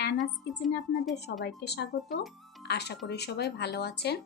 অ্যানাস কিচেনে আপনাদের সবাইকে স্বাগত। আশা করি সবাই ভালো আছেন।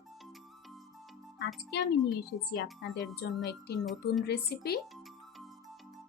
আজকে আমি নিয়ে এসেছি আপনাদের জন্য একটি নতুন রেসিপি,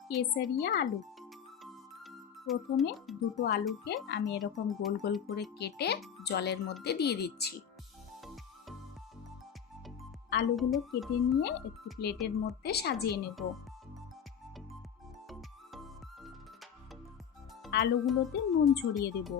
কেসারিয়া আলু। প্রথমে দুটো আলুকে আমি এরকম গোল গোল করে কেটে জলের মধ্যে দিয়ে দিচ্ছি। আলুগুলো কেটে নিয়ে একটি প্লেটের মধ্যে সাজিয়ে নেব। আলুগুলোতে নুন ছড়িয়ে দেব।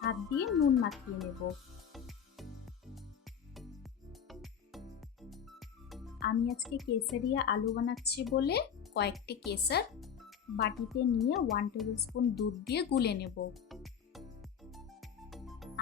হাত দিয়ে নুন মাখিয়ে নেব। আমি আজকে কেসারিয়া আলু বানাচ্ছি বলে কয়েকটি কেসার বাটিতে নিয়ে 1 টেবিল স্পুন দুধ দিয়ে গুলে নেব।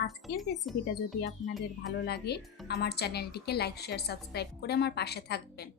আজকের রেসিপিটা যদি আপনাদের ভালো লাগে, আমার চ্যানেলটিকে লাইক, শেয়ার, সাবস্ক্রাইব করে আমার পাশে থাকবেন।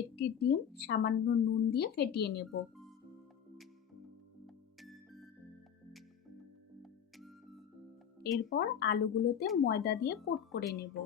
একটি ডিম সামান্য নুন দিয়ে ফেটিয়ে নেব। এরপর আলুগুলোতে ময়দা দিয়ে কোট করে নেব।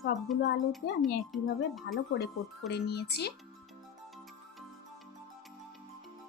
সবগুলো আলুতে আমি একইভাবে ভালো করে কোট করে নিয়েছি।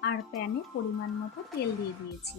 আর প্যানে পরিমাণ মতো তেল দিয়ে দিয়েছি।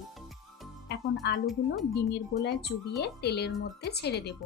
এখন আলুগুলো ডিমের গোলায় চুবিয়ে তেলের মধ্যে ছেড়ে দেব।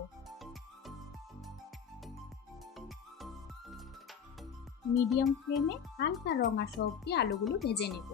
মিডিয়াম ফ্লেমে হালকা রং আসা অবধি আলুগুলো ভেজে নেব।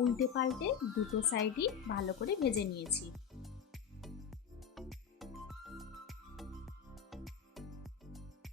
উল্টে পাল্টে দুটো সাইডই ভালো করে ভেজে নিয়েছি।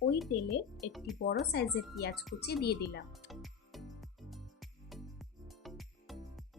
ওই তেলে একটি বড় সাইজের পেঁয়াজ কুচি দিয়ে দিলাম।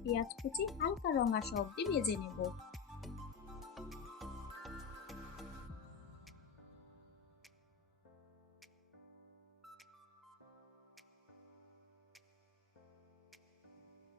পেঁয়াজ কুচি হালকা রং আসা অবধি ভেজে নেব।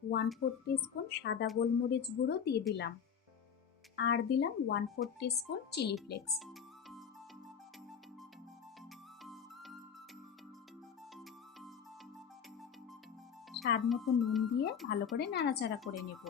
ওয়ান ফোর টিস্পুন সাদা গোলমরিচ গুঁড়ো দিয়ে দিলাম। আর দিলাম 1/4 টিস্পুন চিলি ফ্লেক্স। স্বাদ মতো নুন দিয়ে ভালো করে নাড়াচাড়া করে নেব।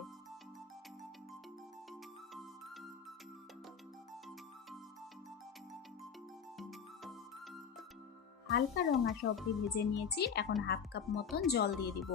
হালকা রং আসা অবধি ভেজে নিয়েছি। এখন 1/2 কাপ মতন জল দিয়ে দিব।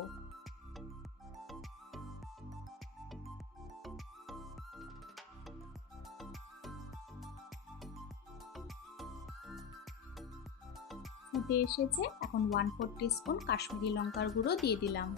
ফুটে এসেছে। এখন 1/4 টিস্পুন কাশ্মীরি লঙ্কার গুঁড়ো দিয়ে দিলাম।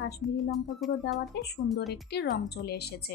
কাশ্মীরি লঙ্কা গুঁড়ো দেওয়াতে সুন্দর একটি রং চলে এসেছে।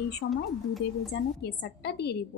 এই সময় দুধে ভেজানো কেসারটা দিয়ে দিব।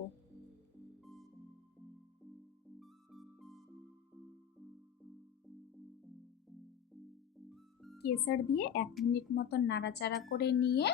কেসার দিয়ে 1 মিনিট মতন নাড়াচাড়া করে নিয়ে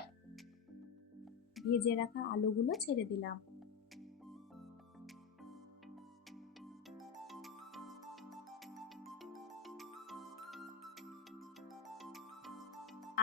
ভেজে রাখা আলুগুলো ছেড়ে দিলাম।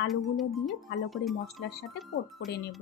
আলুগুলো দিয়ে ভালো করে মশলার সাথে কোট করে নেব।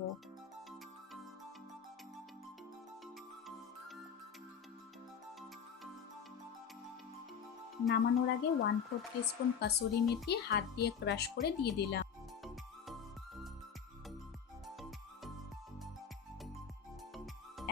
নামানোর আগে 1/4 টিস্পুন কাসুরি মেথি হাত দিয়ে ক্রাশ করে দিয়ে দিলাম।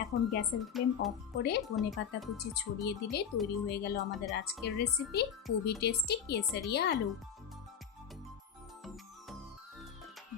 এখন গ্যাসের ফ্লেম অফ করে ধনেপাতা কুচি ছড়িয়ে দিলে তৈরি হয়ে গেল আমাদের আজকের রেসিপি, খুবই টেস্টি কেসারিয়া আলু।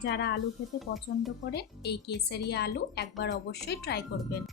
যারা আলু খেতে পছন্দ করে এই কেসারিয়া আলু একবার অবশ্যই ট্রাই করবেন।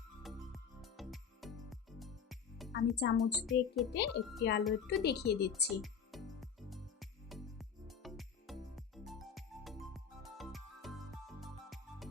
আমি চামচ দিয়ে কেটে একটি আলু একটু দেখিয়ে দিচ্ছি।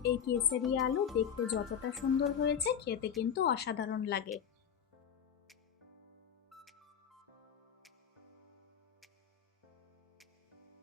এই কেসারিয়া আলু দেখতে যতটা সুন্দর হয়েছে, খেতে কিন্তু অসাধারণ লাগে।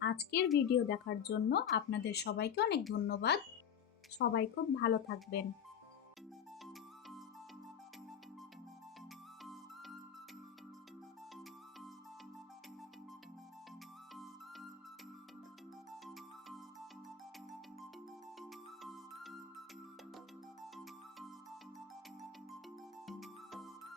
আজকের ভিডিও দেখার জন্য আপনাদের সবাইকে অনেক ধন্যবাদ। সবাই খুব ভালো থাকবেন।